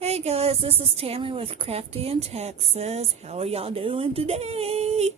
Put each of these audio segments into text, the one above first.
Hey guys, this is Tammy with Crafty in Texas. How are y'all doing today?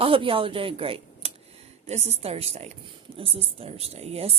I hope y'all are doing great. This is Thursday. Yes,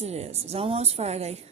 it is. It's almost Friday.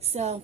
So,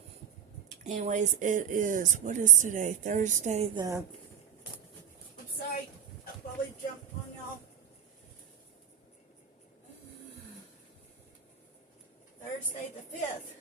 anyways, it is, what is today? Thursday I'm sorry, I'll probably jump on y'all. Thursday the 5th.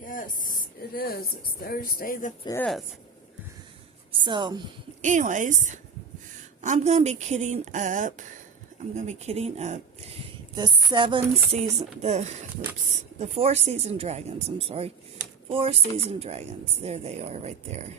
Yes, it is. It's Thursday the 5th. So, anyways, I'm going to be kitting up the four season dragons. I'm sorry. 4 season dragons. There they are right there.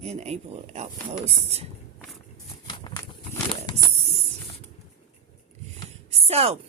In April Outpost. Yes. So,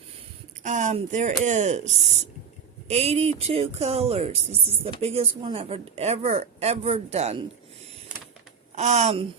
there is 82 colors. This is the biggest one I've ever done. If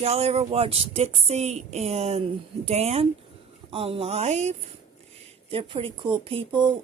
y'all ever watch Dixie and Dan on live, they're pretty cool people.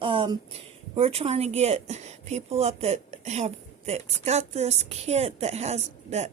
We're trying to get people up that's got this kit that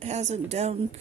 hasn't done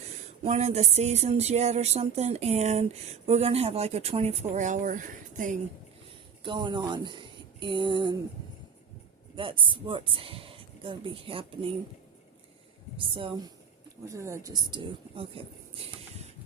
one of the seasons yet or something, and we're gonna have like a 24-hour thing going on, and that's what's gonna be happening. So, what did I just do? Okay.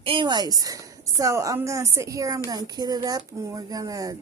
Anyways, so I'm gonna sit here, I'm gonna kit it up, and we're gonna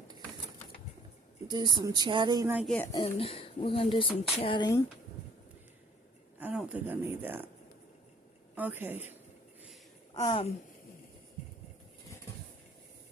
do some chatting, and we're gonna do some chatting. I don't think I need that. Okay.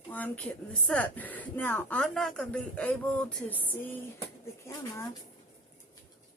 Well, I'm kitting this up. Now, I'm not going to be able to see the camera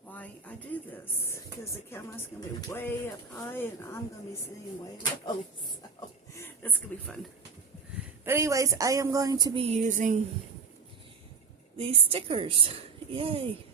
while I do this, because the camera's going to be way up high, and I'm going to be sitting way low, so it's going to be fun. But anyways, I am going to be using these stickers. Yay!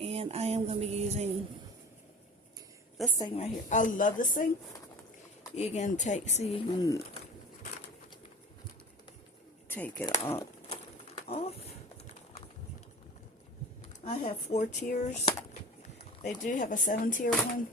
And I am going to be using this thing right here. I love this thing. You can take it off. I have 4 tiers. They do have a 7-tier one,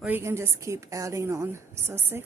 or you can just keep adding on. So see?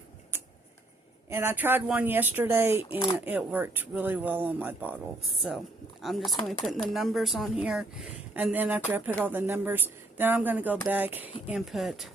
And I tried one yesterday, and it worked really well on my bottles. So I'm just going to be putting the numbers on here, and then after I put all the numbers, then I'm going to go back and put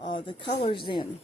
all the colors in.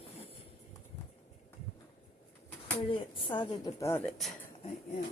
Pretty excited about it. I am.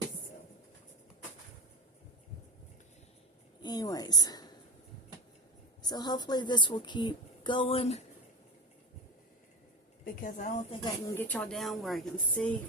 So, anyways, so hopefully this will keep going, because I don't think I can get y'all down where I can see.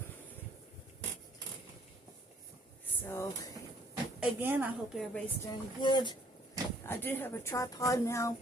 So, again, I hope everybody's doing good. I do have a tripod now,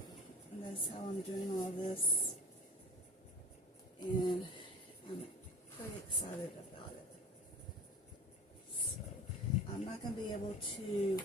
and that's how I'm doing all this. And I'm pretty excited about it. So, I'm not going to be able to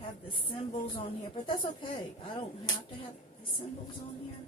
have the symbols on here, but that's okay. I don't have to have the symbols on here.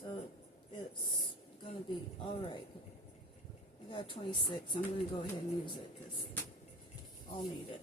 So, it's going to be alright. I got 26. I'm going to go ahead and use it, because I'll need it.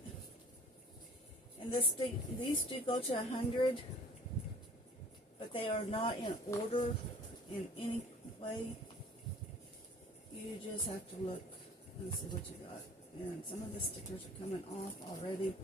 And these do go to 100, but they are not in order in any way. You just have to look and see what you got. And some of the stickers are coming off already,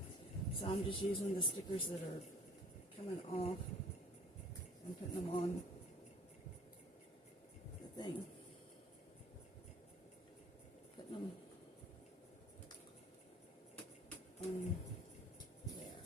so I'm just using the stickers that are coming off and putting them on the thing. Putting them on there.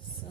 So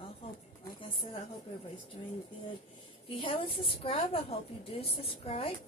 I hope, like I said, I hope everybody's doing good. If you haven't subscribed, I hope you do subscribe.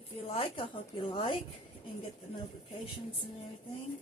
If you like, I hope you like and get the notifications and everything.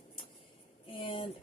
And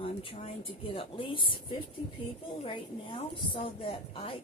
I'm trying to get at least 50 people right now, so that I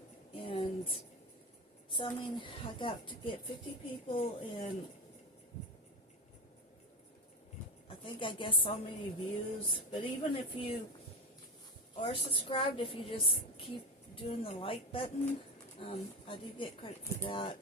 got to get 50 people, and I guess so many views. But even if you are subscribed, if you just keep doing the like button, I do get credit for that.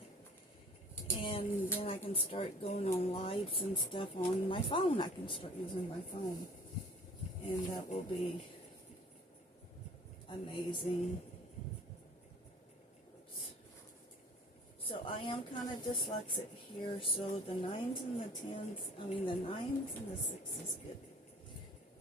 And then I can start going on lives and stuff on my phone. I can start using my phone. And that will be amazing. Oops. So I am kind of dyslexic here, so the 9s and the 10s, the 9s and the 6s get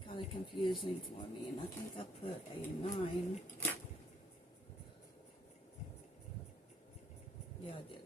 kind of confusing for me. And I think I put a 9. Yeah, I did.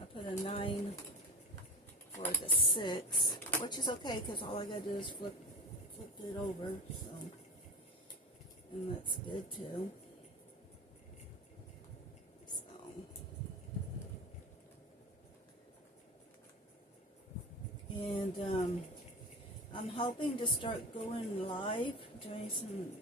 I put a 9 for the 6, which is okay because all I gotta do is flip it over, so, and that's good too. So, and I'm hoping to start going live, doing some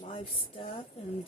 live stuff, and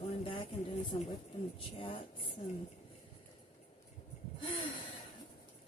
going back and doing some whipping chats, and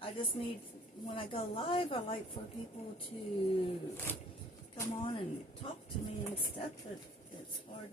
I just need, when I go live, I like for people to come on and talk to me and stuff, but it's hard,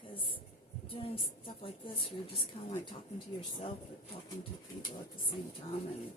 because doing stuff like this, you're just kind of like talking to yourself, but talking to people at the same time, and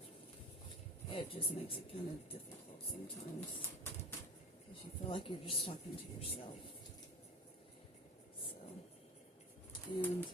it just makes it kind of difficult sometimes, because you feel like you're just talking to yourself. So, and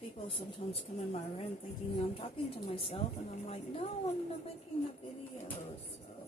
people sometimes come in my room thinking I'm talking to myself, and I'm like, no, I'm not making a video. So,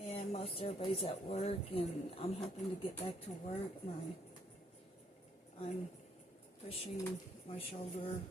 and most everybody's at work, and I'm hoping to get back to work. I'm pushing my shoulder,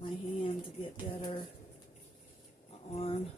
my hand to get better, my arm.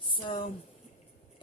So,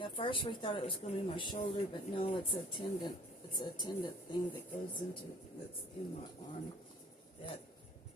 at first we thought it was going to be my shoulder, but no, it's a tendon. It's a tendon thing that goes that's in my arm that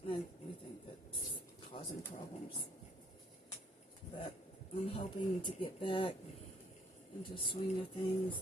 we think that's causing problems. But I'm hoping to get back into swing of things.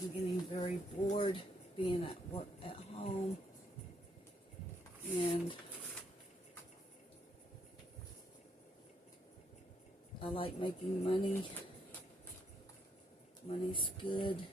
I'm getting very bored being at work at home, and I like making money. Money's good.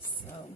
So,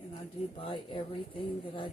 and I do buy everything that I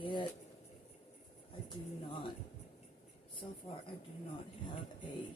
get. I do not, so far I do not have a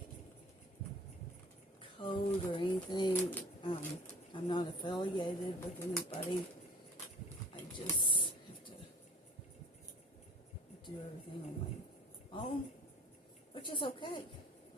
code or anything. I'm not affiliated with anybody. I just have to do everything on my own, which is okay.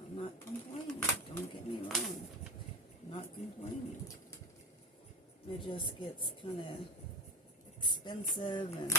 I'm not complaining. Don't get me wrong. I'm not complaining. It just gets kind of expensive and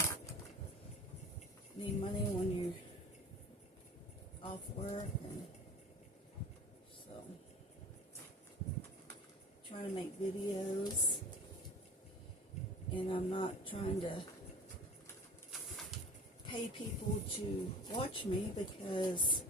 need money when you're off work, and so trying to make videos, and I'm not trying to pay people to watch me, because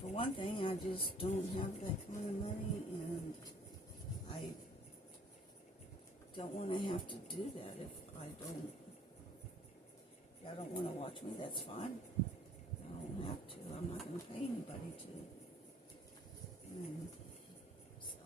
for one thing, I just don't have that kind of money, and I don't want to have to do that. If I don't want to watch me, that's fine. I don't have to. I'm not going to pay anybody to. And so,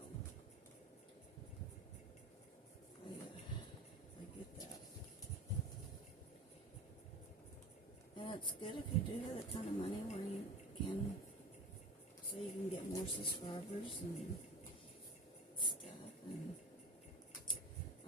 I get that. And it's good if you do have that kind of money where you can, so you can get more subscribers and stuff. And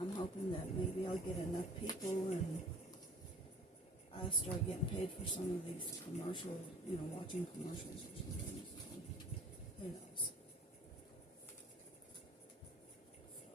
I'm hoping that maybe I'll get enough people and I'll start getting paid for some of these commercials, watching commercials or something. So, who knows? So,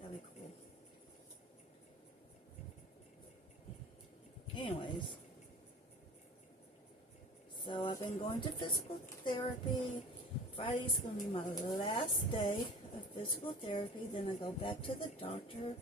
that'd be cool. Anyways, so I've been going to physical therapy. Friday's going to be my last day of physical therapy. Then I go back to the doctor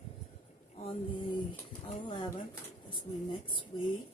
on the 11th. That's going to be next week.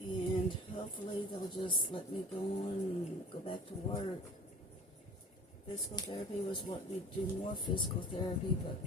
And hopefully they'll just let me go on and go back to work. Physical therapy was what we do more physical therapy, but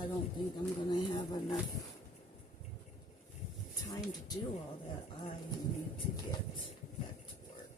I don't think I'm going to have enough time to do all that. I need to get back to work.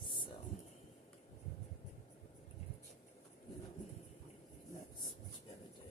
So, that's what you gotta do.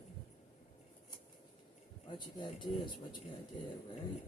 What you gotta do is what you gotta do, right?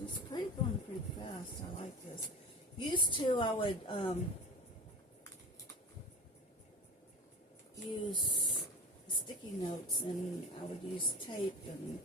It's going pretty fast. I like this. Used to, I would use sticky notes, and I would use tape and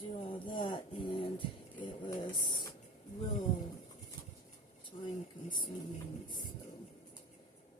do all that, and it was real time consuming, so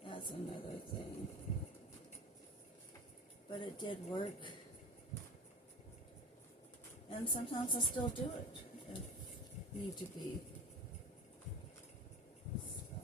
that's another thing. But it did work, and sometimes I still do it if need to be. So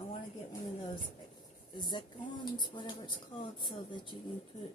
I want to get one of those Zecons, whatever it's called, so that you can put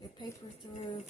your paper through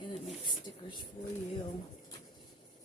and it makes stickers for you,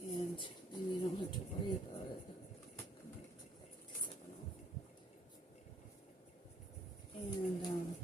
and then you don't have to worry about it. And then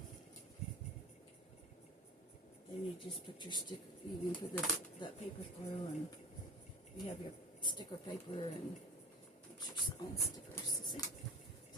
you just put your sticker, you can put that paper through, and you have your sticker paper and it's your own stickers. See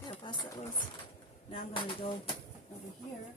how fast that was? Now I'm going to go over here.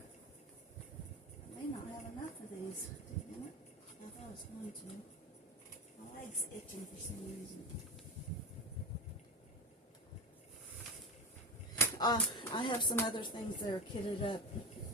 I may not have enough of these. Damn it. I thought I was going to. My leg's itching for some reason. I have some other things that are kitted up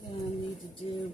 that I need to do,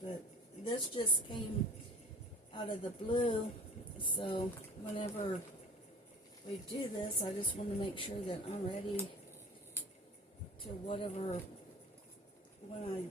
but this just came out of the blue, so whenever we do this, I just want to make sure that I'm ready to what I'm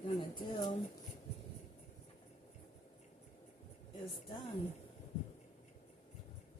going to do is done.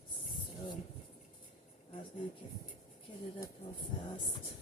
So I was going to kit it up real fast,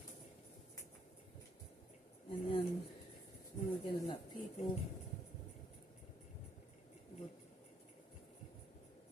and then when we get enough people,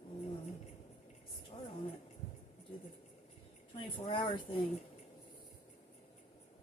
we'll start on it, do the 24-hour thing.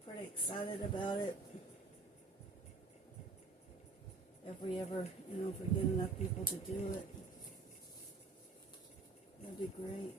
Pretty excited about it. If we ever, if we get enough people to do it, that'd be great.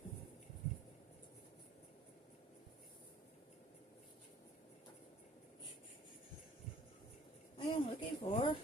I am looking for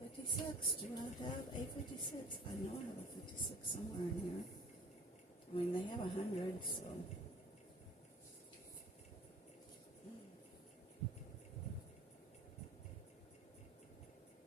56. Do I have a 56? I know I have a 56 somewhere in here. I mean, they have 100, so.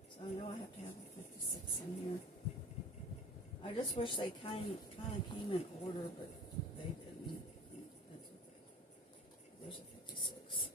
So I know I have to have a 56 in here. I just wish they kind of came in order, but they didn't. That's okay. There's a 56.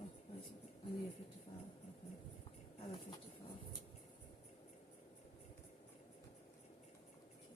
Oh, what is it? I need a 55. Okay. I have a 55.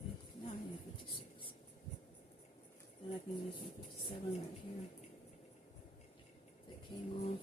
Okay, now I need a 56. Then I can use a 57 right here. That came off.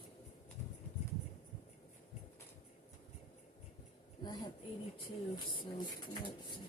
And I have 82, so let's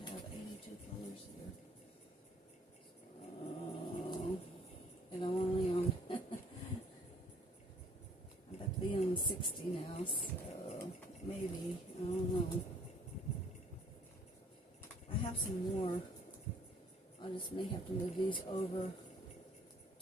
have 82 colors here. And I'm only on, I'm about to be on 60 now, so maybe, I don't know. I have some more. I just may have to move these over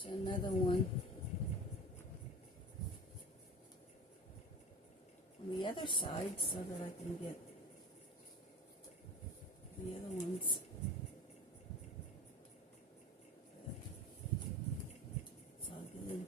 to another one on the other side so that I can get the other ones. It's all good.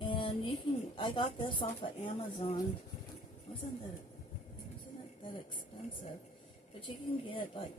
And you can, I got this off of Amazon. Wasn't it that expensive? But you can get like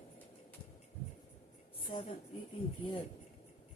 you can get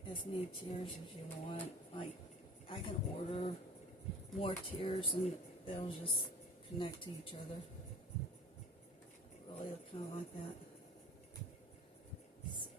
as many tiers as you want. Like, I can order more tiers and they'll just connect to each other. Really kind of like that. So,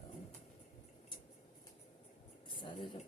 excited.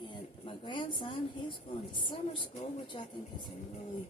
And my grandson, he's going to summer school, which I think is a really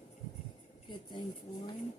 good thing for him.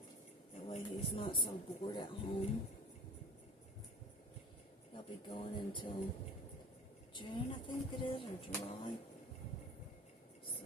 That way he's not so bored at home. He'll be going until June, I think it is, or July. So,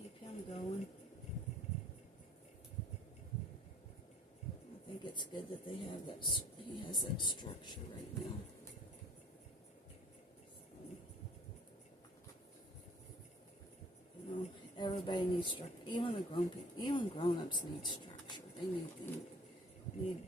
keep him going. I think it's good that they have that, he has that structure right now. So, everybody needs structure. Even the grown people, even grown-ups need structure. They need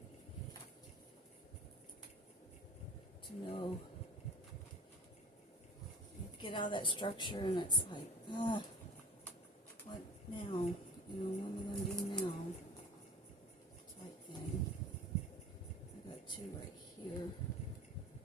to know, get out of that structure, and it's like, what now? You know, what am I going to do now? Type thing. I got two right here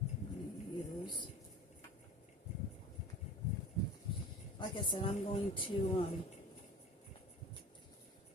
I'm going to use. Like I said, I'm going to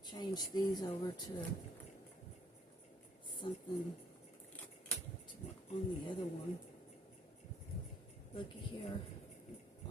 change these over to something on the other one. Looky here.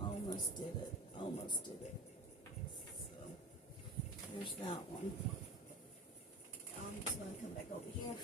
Almost did it. Almost did it. So, here's that one. I'm just going to come back over here.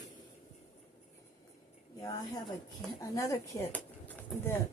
Yeah, I have another kit that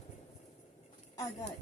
I got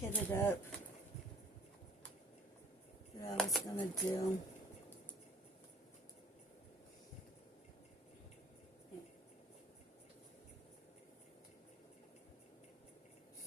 kitted up that I was going to do.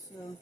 So,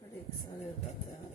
pretty excited about that.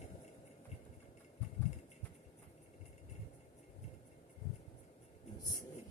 Let's see.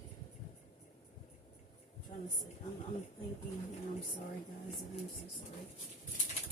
Trying to see. I'm thinking here. I'm sorry, guys. I'm so sorry.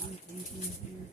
I'm thinking here.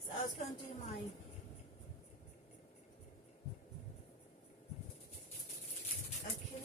So I was going to do my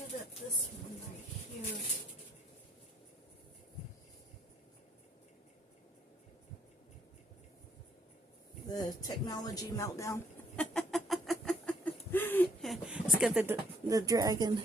up this one right here. The technology meltdown. It's got the dragon.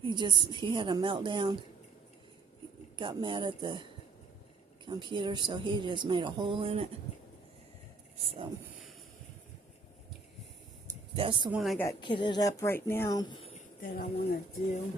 He had a meltdown. Got mad at the computer, so he just made a hole in it. So that's the one I got kitted up right now that I want to do,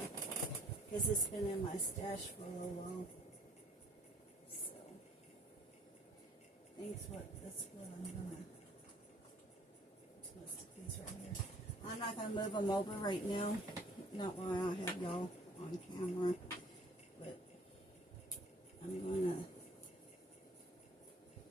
because it's been in my stash for a little while. So that's what I'm gonna. Most of these right here. I'm not gonna move them over right now. Not while I have y'all on camera, but I'm gonna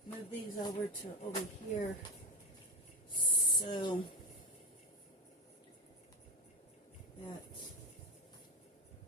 move these over to over here. So that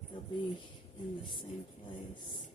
they'll be in the same place.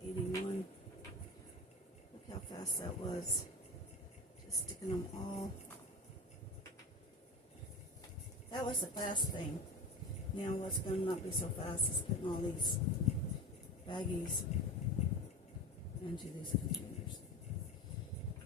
81. Look how fast that was. Just sticking them all. That was the fast thing. Now what's going to not be so fast is putting all these baggies into these containers.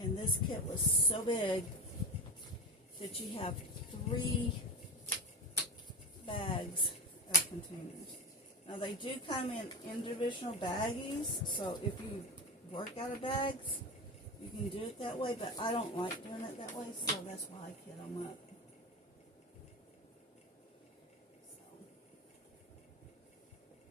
And this kit was so big that you have 3 bags of containers. Now they do come in individual baggies, so if you work out of bags, you can do it that way, but I don't like doing it that way, so that's why I kit them up. So,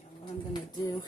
now what I'm going to do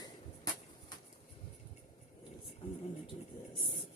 is I'm going to do this.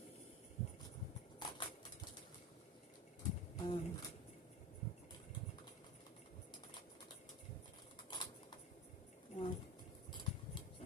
Well,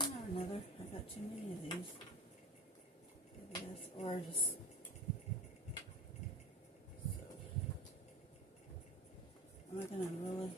somehow or another, I got too many of these, I guess, or just, so, I'm not going to really,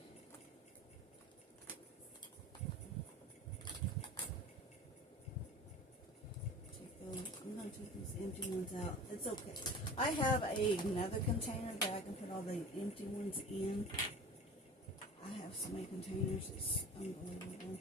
I'm going to take these empty ones out. It's okay. I have another container that I can put all the empty ones in. I have so many containers, it's unbelievable.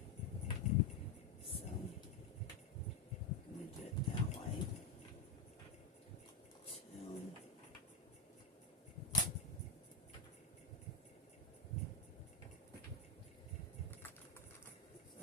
So, I'm going to do it that way. So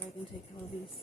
I can take all these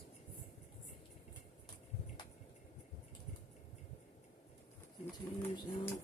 containers out.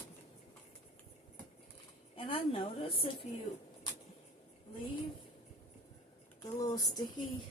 And I notice if you leave the little sticky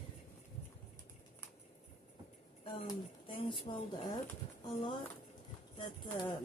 things rolled up a lot, that the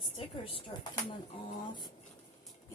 stickers start coming off,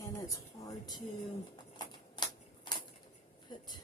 and it's hard to put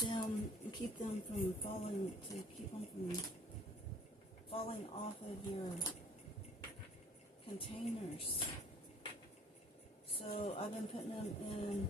them, keep them from falling, to keep them from falling off of your containers. So I've been putting them in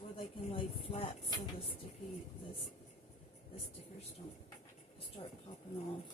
where they can lay flat, so the stickers don't start popping off.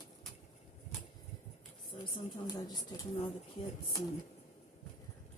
So sometimes I just take them out of the kits and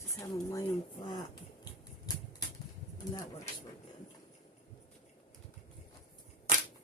just have them lay them flat, and that works real good.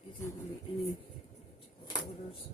These aren't going to be any particular orders,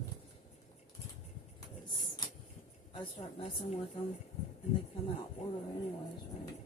because I start messing with them and they come out order anyways, right?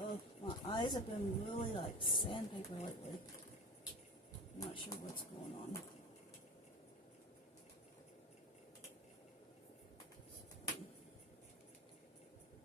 Oh, my eyes have been really like sandpaper lately. I'm not sure what's going on.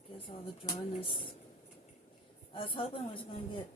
Guess all the dryness. I was hoping I was going to get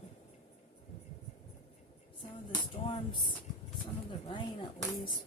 some of the storms, some of the rain at least.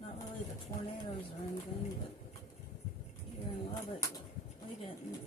Not really the tornadoes or anything, but here in Lubbock, we didn't.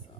So,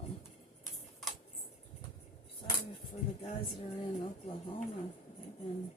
sorry for the guys that are in Oklahoma. They've been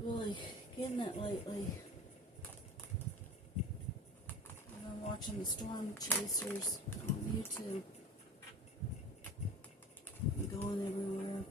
really getting it lately. I've been watching the Storm Chasers on YouTube. And going everywhere.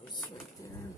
Those right there.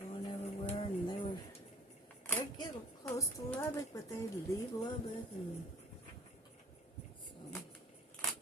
Going everywhere, and they'd get close to Lubbock, but they'd leave Lubbock, and so I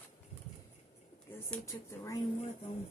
guess they took the rain with them.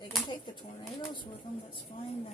They can take the tornadoes with them, that's fine.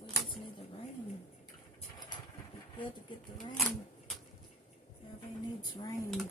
We just need the rain. It'd be good to get the rain. Everybody needs rain.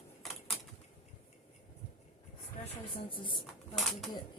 Especially since it's about to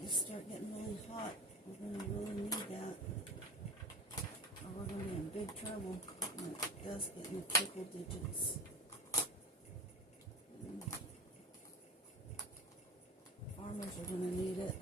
start getting really hot. We're going to really need that. Or we're going to be in big trouble when it does get in the triple digits. Farmers are going to need it.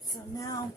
So now,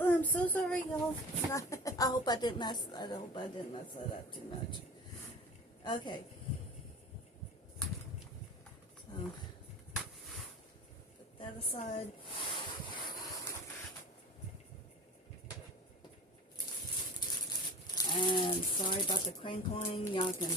I'm so sorry, y'all. I hope I didn't mess that up too much. Okay. So put that aside. And sorry about the crinkling. Y'all can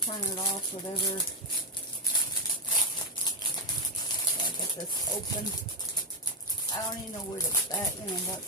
turn it off, whatever. This open. I don't even know where to what.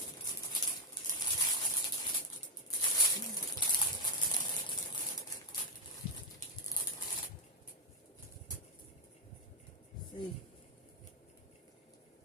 See,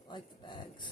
I like the bags.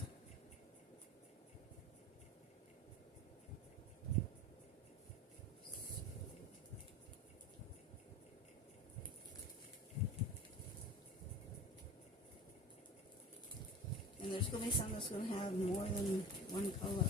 And there's going to be some that's going to have more than one color,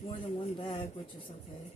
more than one bag, which is okay.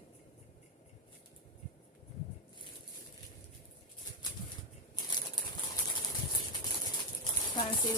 Trying to see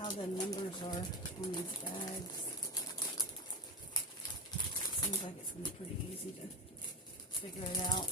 how the numbers are on these bags. Seems like it's going to be pretty easy to figure it out.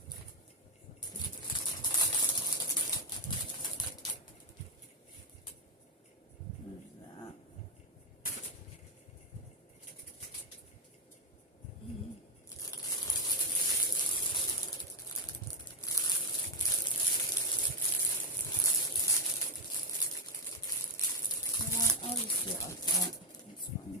I'll just do it like that. That's fine.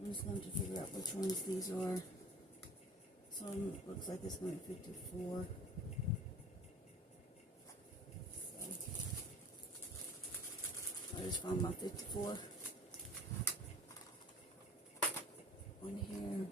I'm just going to figure out which ones these are. So it looks like it's going to be 54. So, I just found my 54 on here.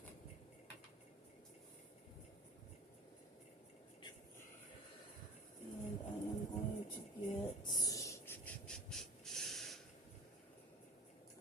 And I am going to get,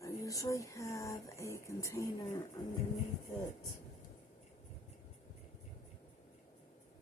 I usually have a container underneath it.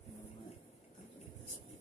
You know what? I'll do it this way.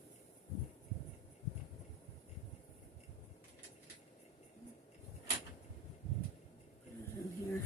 Put it in here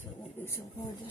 so it won't be so hard to.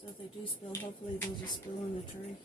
So if they do spill, hopefully they'll just spill in the tree.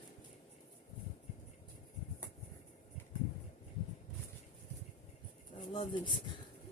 I love these.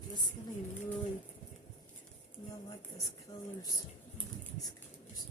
This is going to be really, I like these colors. I like these colors.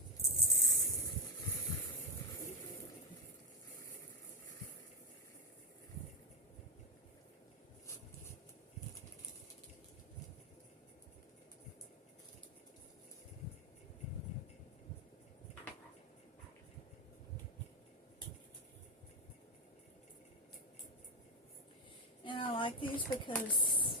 And I like these because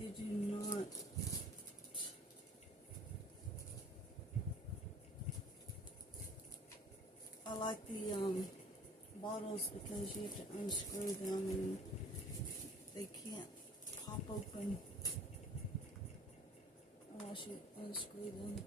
they do not I like the bottles because you have to unscrew them and they can't pop open unless you unscrew them.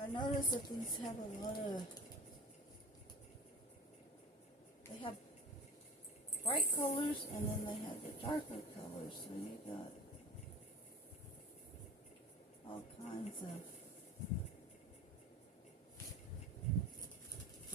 I noticed that these have a lot of, they have bright colors and then they have the darker colors, so you got all kinds of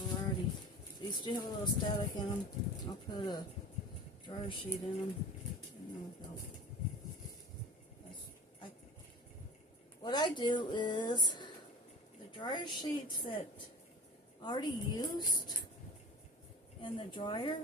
variety. These do have a little static in them. I'll put a dryer sheet in them. What I do is the dryer sheets that I already used in the dryer,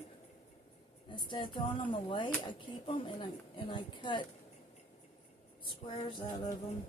instead of throwing them away, I keep them and I cut squares out of them,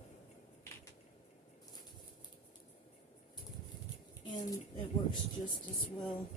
and it works just as well.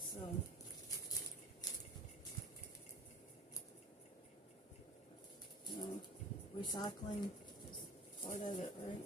So recycling is part of it, right?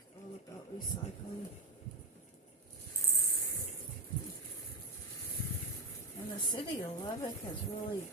It's all about recycling. And the city of Lubbock has really,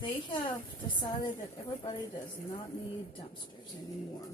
they have decided that everybody does not need dumpsters anymore.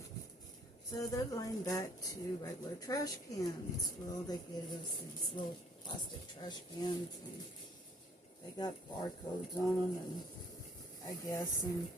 So they're going back to regular trash cans. Well, they gave us these little plastic trash cans, and they got barcodes on them, and I guess, and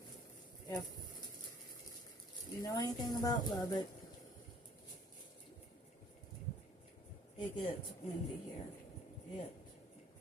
if you know anything about Lubbock, it gets windy here.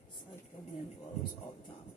It's like the wind blows all the time.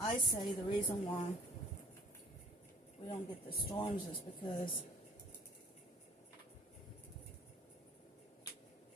I say the reason why we don't get the storms is because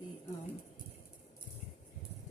the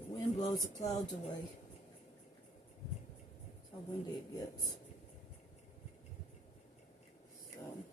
wind blows the clouds away. That's how windy it gets. So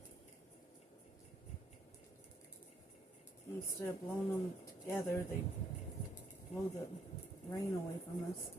instead of blowing them together, they blow the rain away from us.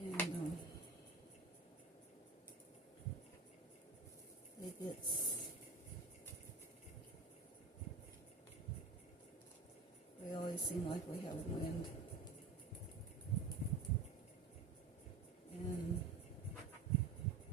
And it gets, we always seem like we have wind. And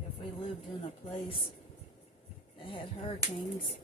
if we lived in a place that had hurricanes,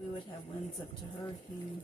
we would have winds up to hurricane.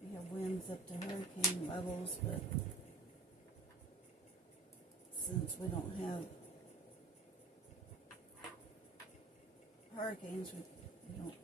We have winds up to hurricane levels, but since we don't have hurricanes, we don't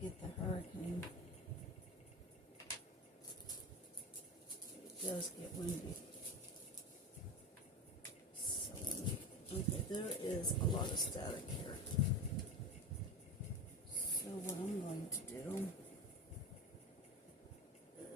get the hurricane does get windy. So windy. Okay, there is a lot of static here. So what I'm going to do is,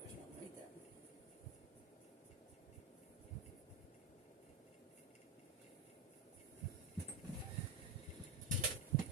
there's one right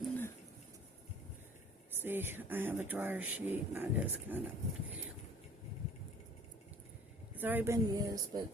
there. See, I have a dryer sheet and I just kind of, it's already been used, but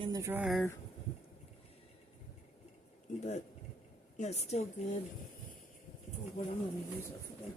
in the dryer, but it's still good for what I'm going to use it for.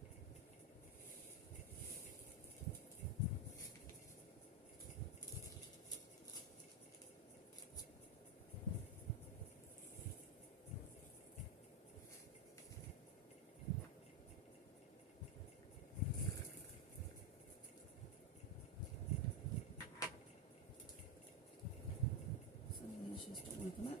Just don't want to come up.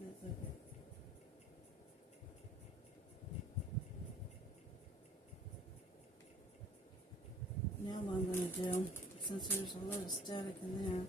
That's okay. Now what I'm going to do, since there's a lot of static in there,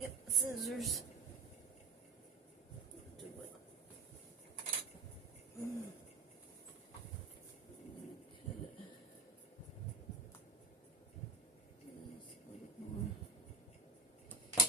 get the scissors. Do it.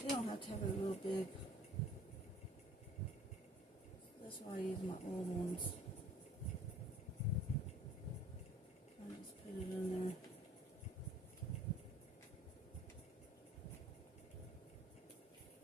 You don't have to have it real big. That's why I use my old ones. I just put it in there.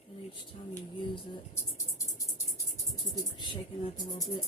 And each time you use it, it's a big shaking up a little bit.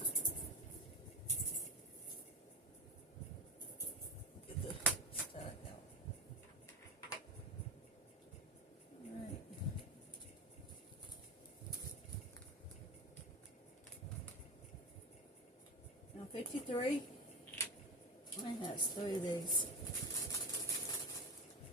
Get the static out. Alright. Now 53, mine has 3 of these.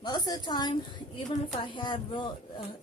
Most of the time, even if I had real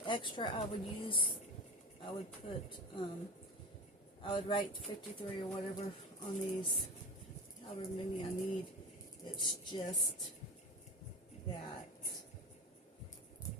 extra, I would put, I would write 53 or whatever on these, however many I need. It's just that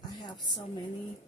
I have so many,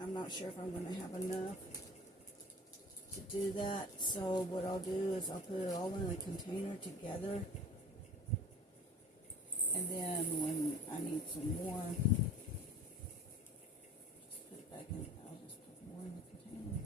I'm not sure if I'm going to have enough to do that. So what I'll do is I'll put it all in a container together, and then when I need some more, just put it back in. I'll just put more in the container.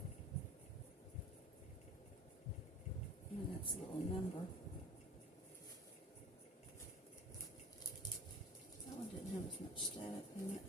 And that's a little number. That one didn't have as much static in it.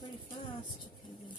Pretty fast. Okay,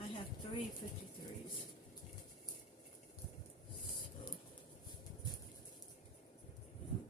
I have 3 53s. So, yeah.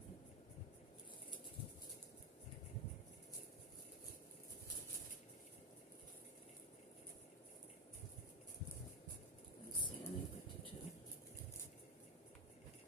Let's see, I need 52.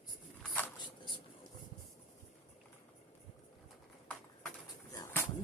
So switch this one over. That one.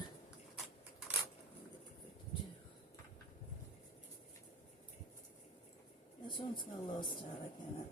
This one's got a little static in it.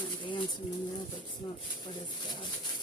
can't dance anymore, but it's not quite as bad.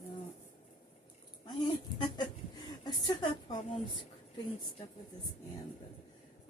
Out. My hand, I still have problems gripping stuff with this hand, but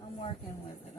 I'm working with it.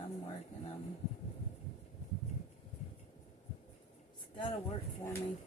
It's gotta work for me.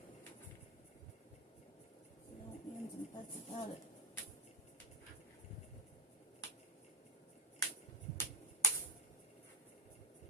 No ends and buts about it.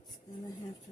It's gonna have to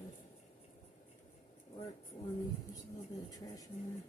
work for me. There's a little bit of trash in there.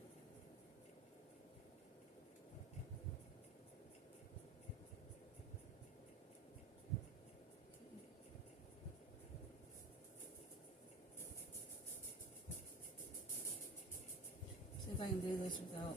See if I can do this without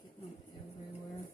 getting them everywhere.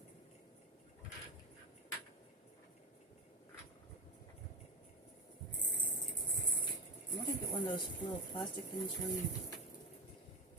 I'm going to get one of those little plastic things where you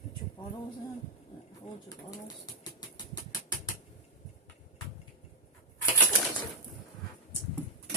put your bottles in, that holds your bottles.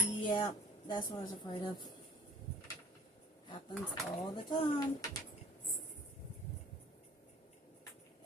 Yeah, that's what I was afraid of. Happens all the time.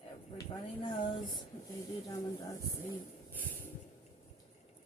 Everybody knows if they do Diamond Dogs, they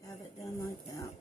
have it done like that.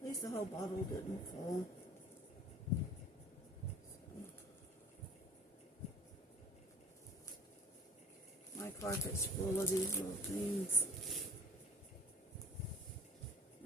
At least the whole bottle didn't fall. My carpet's full of these little things.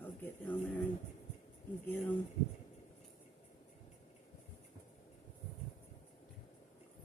I'll get down there and get them.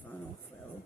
Funnel fell.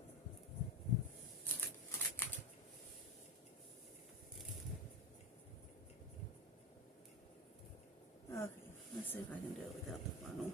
Okay, let's see if I can do it without the funnel.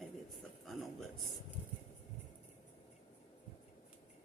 Maybe it's the funnel that's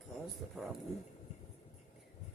caused the problem.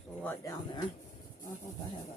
There's a lot down there. I hope I have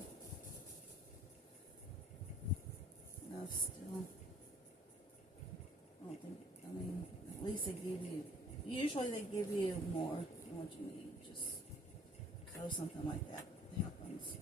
enough still. I don't think, I mean, at least they give you, usually they give you more than what you need, just so something like that happens.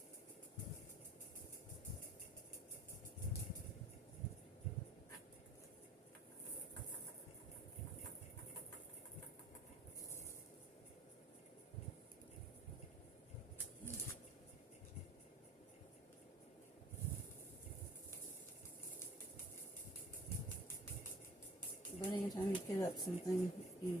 But anytime you pick up something, you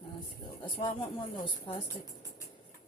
kind of spill. That's why I want one of those plastic,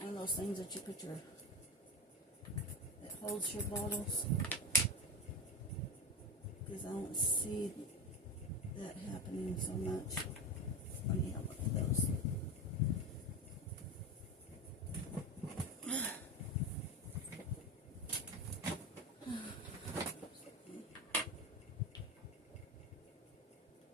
one of those things that you put your, that holds your bottles. Because I don't see that happening so much. Let me have one of those.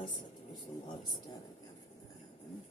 That there was a lot of static after that happened.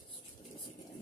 Let's try this again.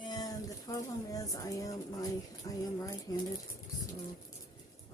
And the problem is I am right-handed, so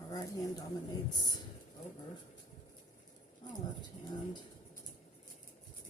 my right hand dominates over my left hand,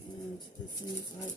and it seems like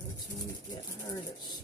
every time you get hurt, it's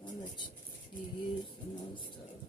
one that you use the most of.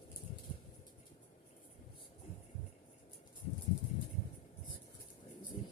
It's crazy.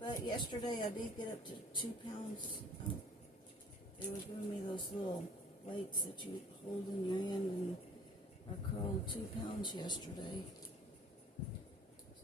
But yesterday I did get up to 2 pounds. They were giving me those little weights that you hold in your hand, and I curled 2 pounds yesterday.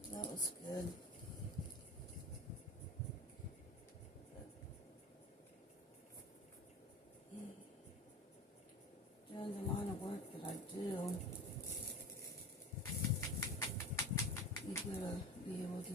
So that was good. doing the line of work that I do, you gotta be able to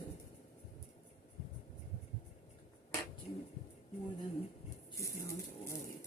do more than 2 pounds of weight.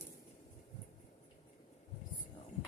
So I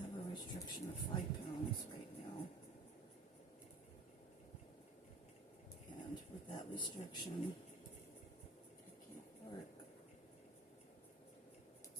have a restriction of 5 pounds right now. And with that restriction, I can't work.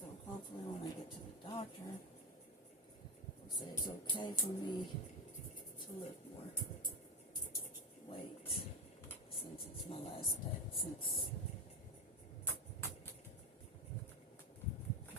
So hopefully when I get to the doctor, they'll say it's okay for me to lift more weight since it's my last day, since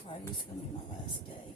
Friday's going to be my last day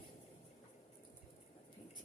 at PT.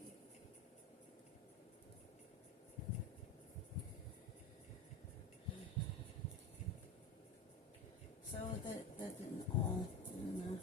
So that didn't all get in there,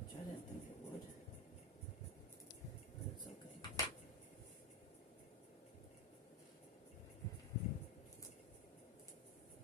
which I didn't think it would, but it's okay.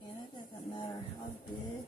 And it doesn't matter how big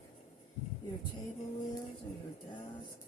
your table is or your desk.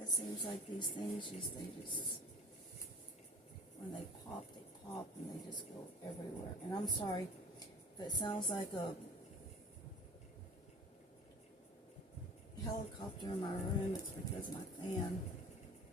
It seems like these things when they pop and they just go everywhere. And I'm sorry if it sounds like a helicopter in my room. It's because my fan,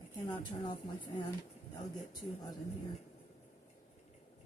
I cannot turn off my fan. It'll get too hot in here.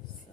So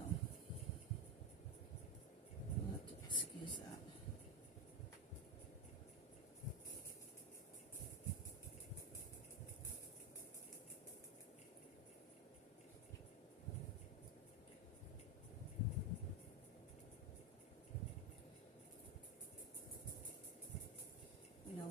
you'll have to excuse that.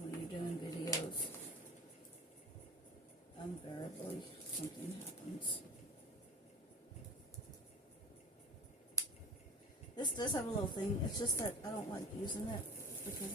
When you're doing videos, invariably something happens. This does have a little thing. It's just that I don't like using it because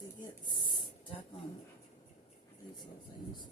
it gets stuck on these little things.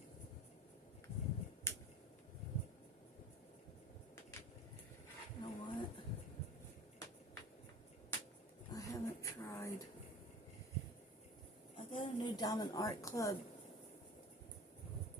You know what? I haven't tried. I got a new Diamond Art Club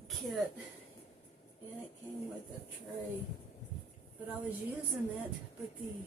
kit, and it came with a tray. But I was using it, but the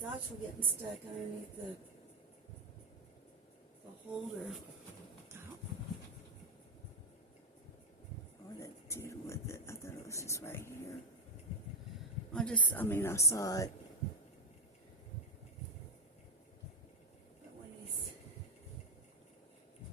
dots were getting stuck underneath the holder. What did I do with it? I thought it was just right here. I saw it.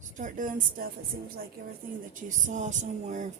Start doing stuff, it seems like everything that you saw somewhere,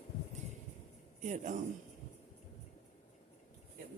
it moves. It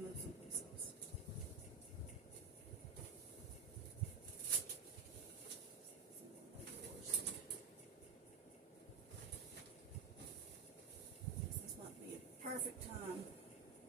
moves someplace else. This might be a perfect time.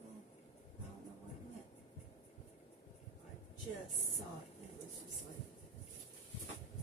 Well, I don't know where it went. I just saw it. It was just like,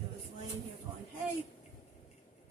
it was laying here going, hey,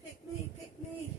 pick me, pick me.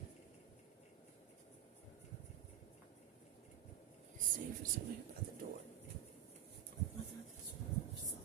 Let's see if it's over here by the door. I thought that's where I saw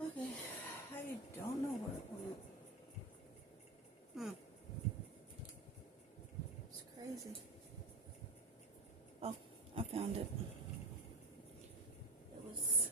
it. Okay, I don't know where it went. It's crazy. Oh, I found it. It was...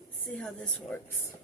Let's see how this works.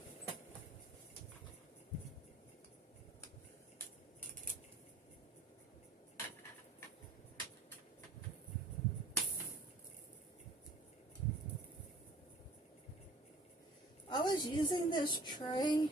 I was using this tray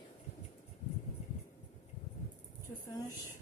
to finish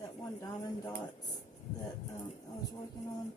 that one diamond dots that I was working on,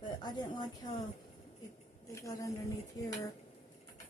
but I didn't like how they got underneath here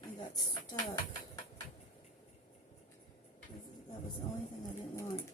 and got stuck. That was the only thing I didn't want.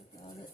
I got it.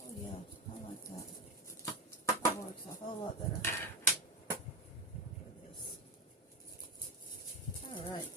Oh yeah, I like that. That works a whole lot better for this. Alright.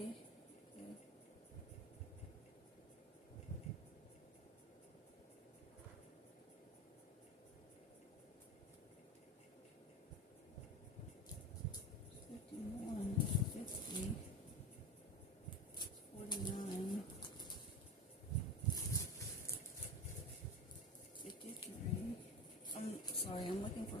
I'm looking for.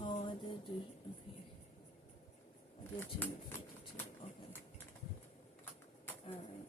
Oh, I did do. Okay. I did 252. Okay. Alright.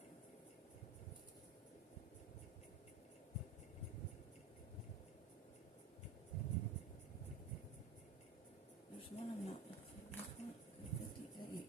There's one I'm not. There's one. 58.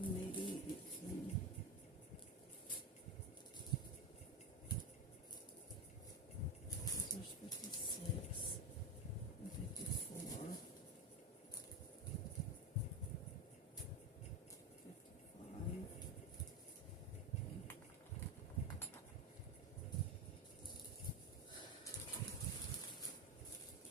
Maybe it's in. There's 56 and 54. 55.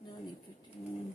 Now I need 51.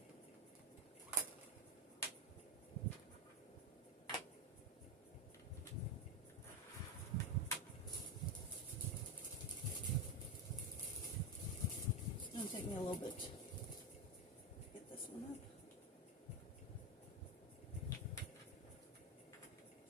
It's going to take me a little bit to get this one up.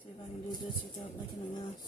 See if I can do this without making a mess.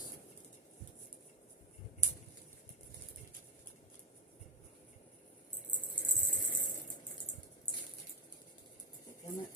Damn it.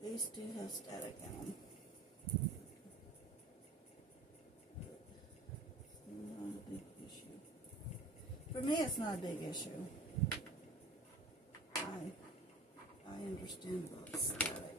These do have static in them. It's not a big issue. For me, it's not a big issue. I understand about static.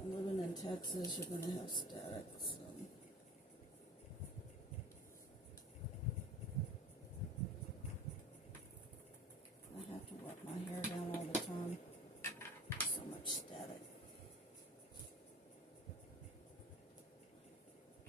And living in Texas, you're going to have static, so. I have to wipe my hair down all the time. So much static.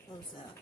Close that.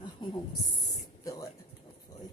I won't spill it, hopefully.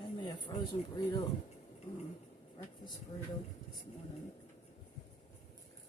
Had me a frozen burrito, breakfast burrito this morning.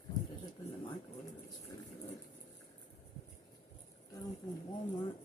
Warmed it up in the microwave. It's pretty good. Got them from Walmart.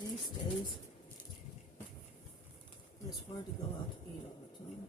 These days, it's hard to go out to eat all the time.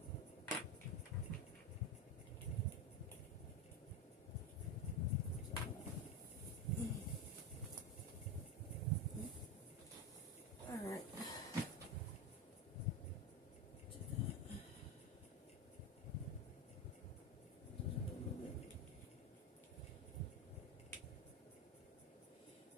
Alright.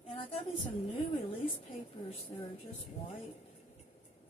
And I got me some new release papers that are just white.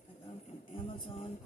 I got them from Amazon.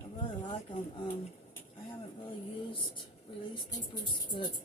I really like them. I haven't really used release papers, but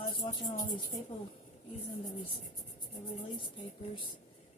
I was watching all these people using the release papers.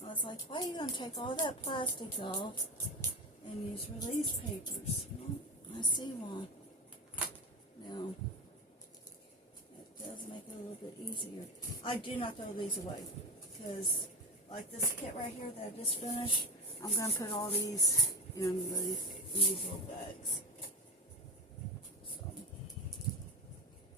I was like, why are you going to take all that plastic off and use release papers? Well, I see why. Now, it does make it a little bit easier. I do not throw these away because, like this kit right here that I just finished, I'm going to put all these in these little bags. So,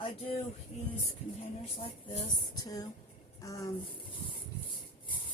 I do use containers like this too.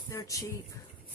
They're cheap,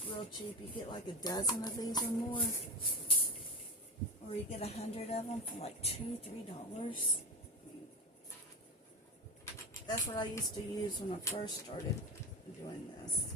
real cheap. You get like a dozen of these or more. Or you get 100 of them for like $2, $3. That's what I used to use when I first started doing this.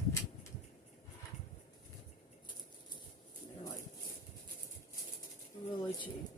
They're like really cheap.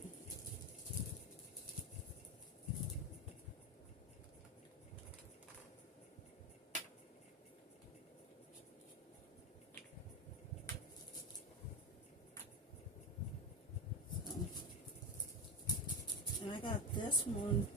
And I got this one,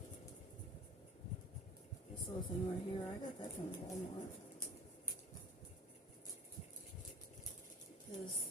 this little thing right here, I got that from Walmart. Because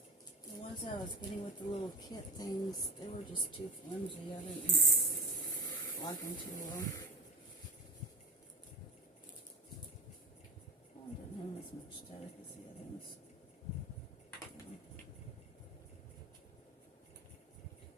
the ones that I was getting with the little kit things, they were just too flimsy. I didn't like them too well. One didn't have as much static as the other ones. Yeah.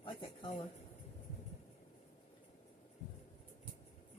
I like that color.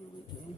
Really do.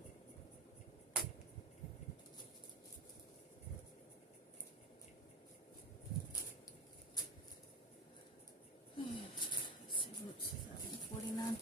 Let's see, what's that one? 49.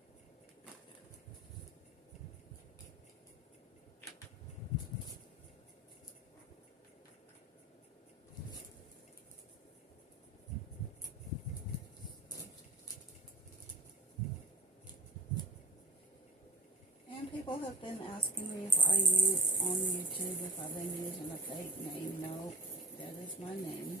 And people have been asking me if I use on YouTube if I've been using a fake name. No, that is my name.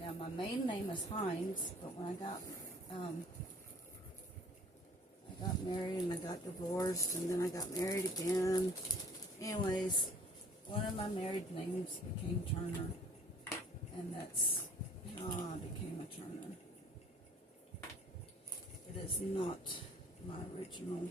Now my main name is Hines, but when I got married and I got divorced and then I got married again. Anyways, one of my married names became Turner, and that's how I became a Turner. It is not my original.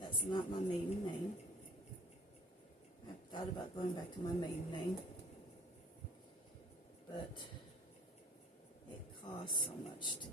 That's not my maiden name. I've thought about going back to my maiden name, but it costs so much to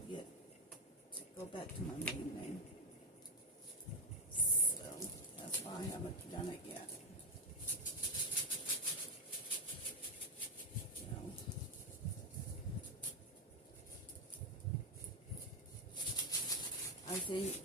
go back to my maiden name. So that's why I haven't done it yet. You know. I think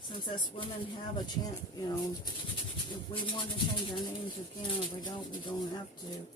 since us women have a chance, you know, if we want to change our names, we can. If we don't have to.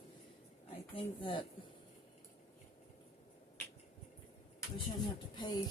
I think that we shouldn't have to pay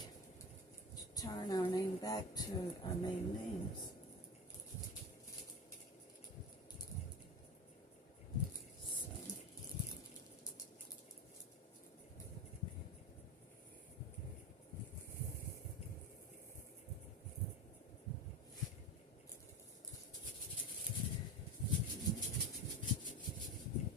to turn our name back to our maiden names. So.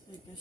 I think I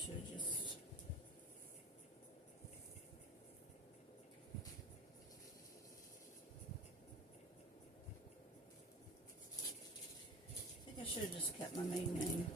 should just have kept my maiden name.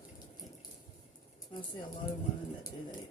I see a lot of women that do that.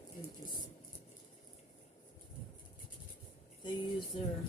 They use their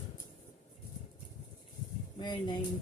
married name,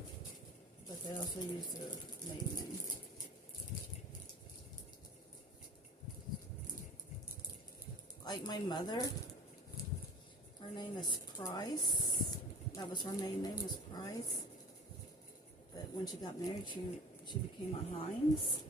but they also use their maiden name. Like my mother, her name is Price. That was her maiden name, was Price. But when she got married, she became a Hines.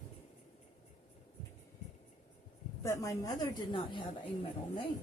But my mother did not have a middle name.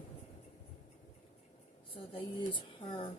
So they use her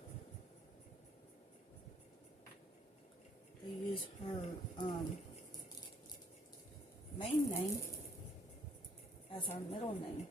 main name as her middle name.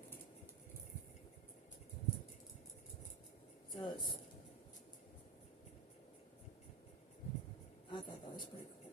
So I thought that was pretty cool.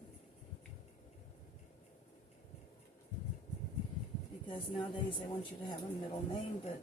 Because nowadays they want you to have a middle name, but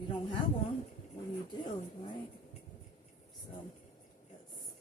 you don't have one when you do, right? So that's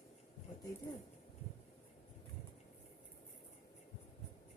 what they did.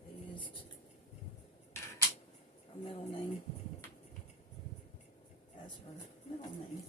They used her middle name. as her middle name.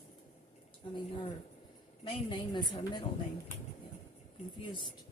I mean, her main name is her middle name. Yeah, confused.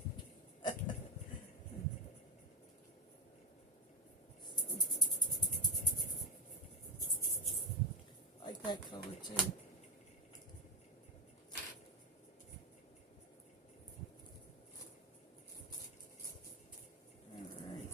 Like that color too. Alright.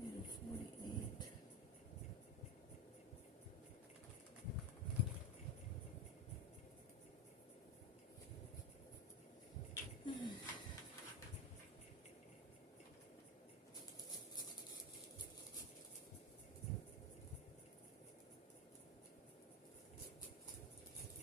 Need a 48.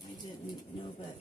I didn't know, but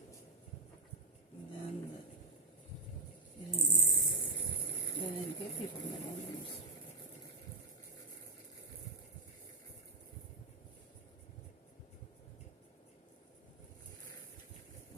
then that they didn't give people middle names.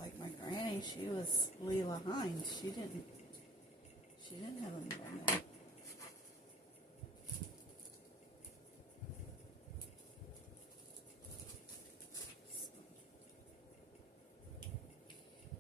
Like my granny, she was Leela Hines. She didn't have a middle name.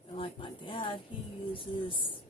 And like my dad, he uses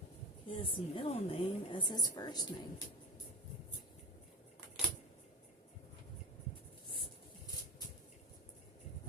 his middle name as his first name.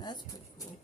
That's pretty cool.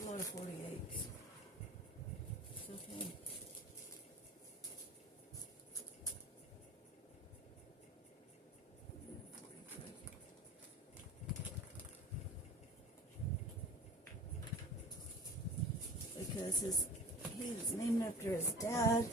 A lot of 48s. It's okay. Because he's named after his dad,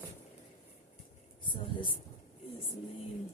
so his name.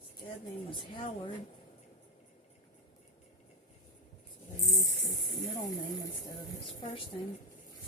His dad's name was Howard, so they used his middle name instead of his first name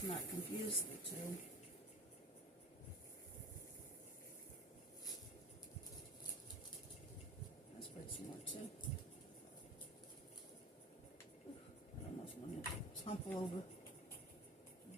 to not confuse the two. Pretty smart too. I almost want to tumble over.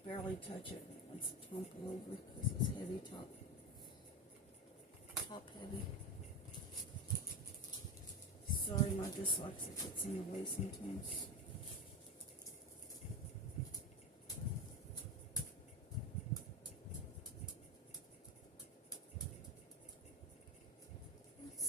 Barely touch it. It wants to tumble over because it's heavy top heavy. Sorry, my dyslexia gets in the way sometimes.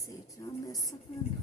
Did I miss something?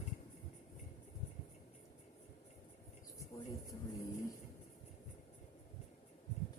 It's 43.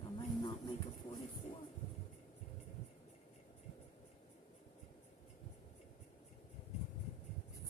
I might not make a 44.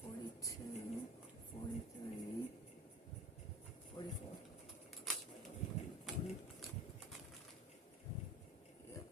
42, 43, 44. It's right over in the corner. Yep.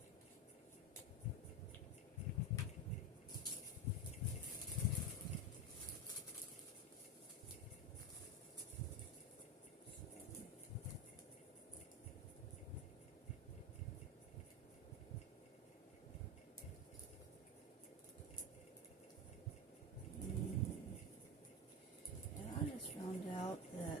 Found out that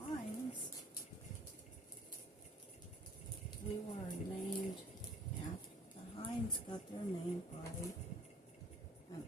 Hines, we were named after, the Hines got their name by an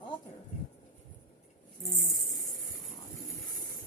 author. His name was Hines.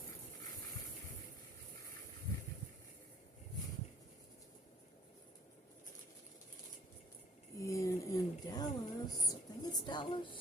And in Dallas, I think it's Dallas,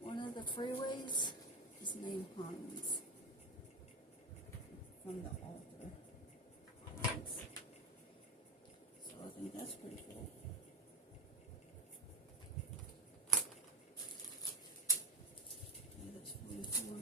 one of the freeways, his name Hines, from the author. Hines. So I think that's pretty cool. Yeah, that's 44.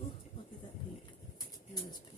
Ooh, look at that pink. Yeah, that's pink.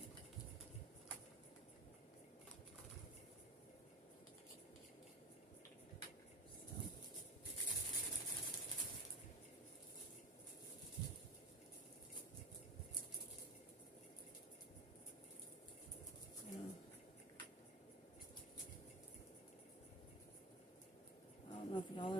I don't know if y'all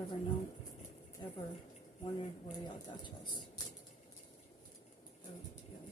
ever Wondering where y'all got y'all's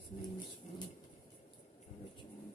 names from originally.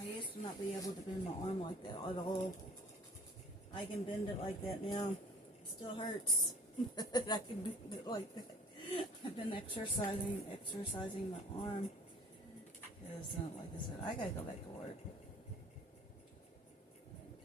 I used to not be able to bend my arm like that at all. I can bend it like that now. It still hurts, but I can bend it like that. I've been exercising my arm. Because, like I said, I gotta go back to work.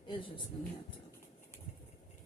It's just gonna have to.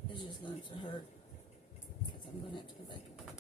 It's just going to hurt. Because I'm gonna have to go back to work.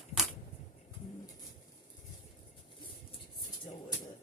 Just deal with it.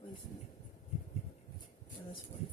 What is it? Yeah, that's 45.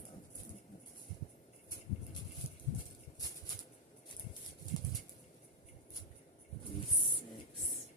46.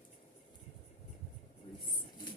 47.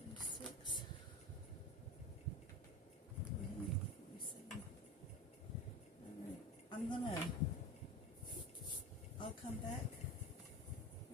46. 47. Alright. I'll come back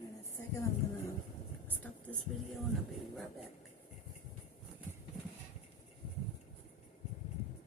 in a second. I'm gonna stop this video and I'll be right back.